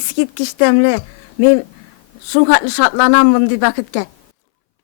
искиткич тәмле. Мен шуңхатлы шатланамын ди бакытка.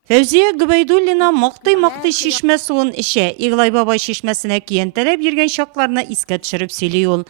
Фәүзия Гүбәйдуллина мактый шишмә суын эчә. Иглай бабай шишмәсенә киянтәләп йөргән чакларны искә төшереп сөйли ул.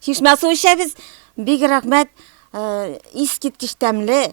Шишмә суы эчәбез. Бик рәхмәт. Искиткич тәмле.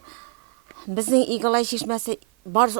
Безнең Иглай шишмәсе бар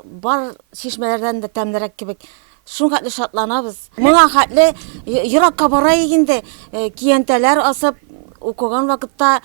шишмәләрдән дә тәмлерәк кебек. Шуңхатлы шатланабыз. Моңа хәтле еракка бара инде. Киянтәләр асып укыган вакытта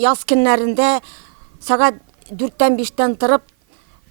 яз көннәрендә сагат 4-тән 5-тән торып,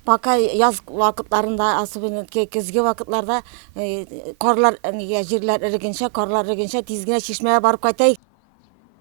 пока яз вакытларында, особенно көзге вакытларда карлар җирләр эрегенчә, карлар эрегенчә тиз генә чишмәгә барып кайтайык.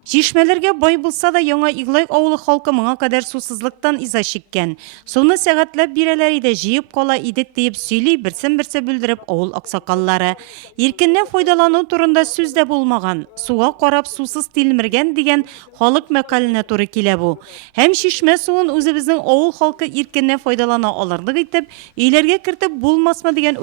Шишмәләргә бай булса да яңа Иглай авылы халкы моңа кадәр сусызлыктан иза чиккән. Суны сәгатьләп бирәләр иде, җыеп кала идек дип сөйли берсен-берсе белдереп авыл аксакаллары. Иркеннән файдалану турында сүз дә булмаган. Суга карап сусыз тилмергән дигән халык мәкаленә туры килә бу. Һәм шишмә суын үзебезнең авыл халкы иркеннән файдалана алырлык итеп, өйләргә кертеп булмасмы дигән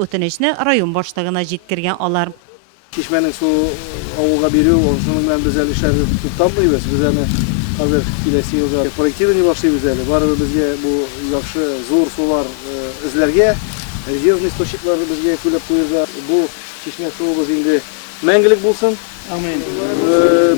үтенечне район башлыгына җиткергән алар. Шишмәнең су авылга бирү, шуның белән без әле эшләрне туктатмыйбыз. Без аны хәзер киләсе елга проектирование башлыйбыз әле. Барыбер безгә бу яхшы зур сулар эзләргә, резервный источникларны безгә күләп куярга. Бу шишмә суыбыз инде мәңгелек булсын. Амин.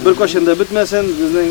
Беркайчан да бетмәсен. Безнең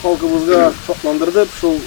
халкыбызга шатландырды. Шул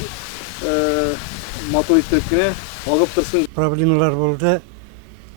матур итеп кенә алып торсын. Проблемалар булды.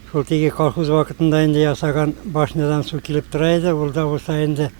Шул теге колхоз вакытында инде ясаган башнядан су килеп тора иде. Ул да булса инде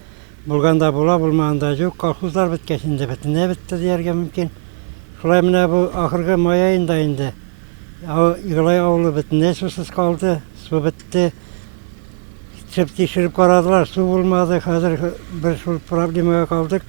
булганда була, булмаганда юк. Колхозлар беткәч инде бөтенләй бетте дияргә мөмкин. Шулай менә бу ахыргы май аенда инде Иглай авылы бөтенләй сусыз калды. Су бетте. Тикшереп карадылар, су булмады. Хәзер бер шул проблемага калдык.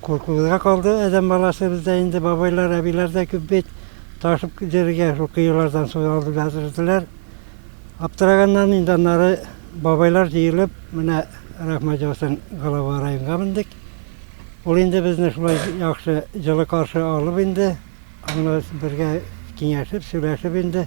Куркуга калды. Адәм баласы бездә инде бабайлар, әбиләр дә күп бит. Ташып кидергә шул кыйлардан су алып язырдылар. Аптыраганнан инде аннары бабайлар җыелып, менә рәхмәт ясын Галава районга мендек. Ул инде безне шулай яхшы җылы каршы алып инде, аны бергә киңәшеп, сөйләшеп инде.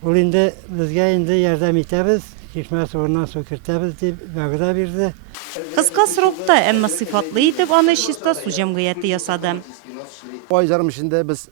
Ул инде безгә инде ярдәм итәбез, чишмә суыннан су кертәбез дип вәгъдә бирде. Кыска срокта, әмма сыйфатлы итеп аны чиста су җәмгыяте ясады. Ай жарым эчендә без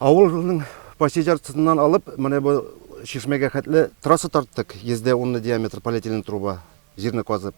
авылның почти яртысыннан алып, менә бу шишмәгә хәтле трасса тарттык, 10 диаметр полиэтилен труба, җирне казып.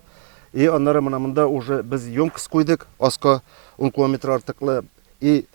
И аннары менә монда уже без емкость куйдык, аска 10 километр артыклы, и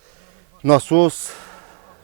насос,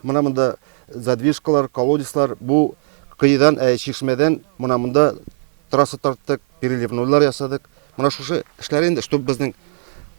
менә монда задвижкалар, колодецлар, бу кыйдан, шишмәдән менә монда трасса тарттык, переливнойлар ясадык. Менә шушы эшләр инде, чтобы безнең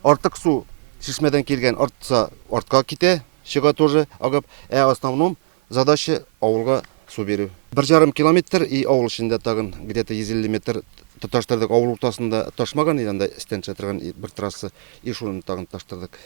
артык су шишмәдән килгән артса артка китә, чыга тоже агып, основном задача авылга су беру. 1,5 километр и авыл эчендә тагын где-то 150 метр таштырдык. Авыл уртасында ташмаган иде, анда истән чатырган бер трасса, и шуны тагын таштырдык.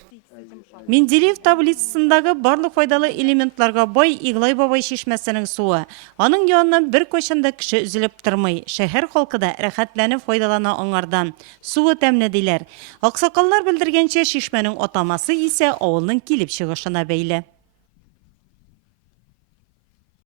Менделеев таблицасындагы барлык файдалы элементларга бай Иглай бабай шишмәсенең суы. Аның яныннан бер кайчанда кеше üzелеп тормый. Шәһәр халкы да рәхәтләнеп файдалана аңардан. Суы тәмле диләр. Аксакаллар белдергәнчә, шишмәнең атамасы исә авылның килеп чыгышына бәйле.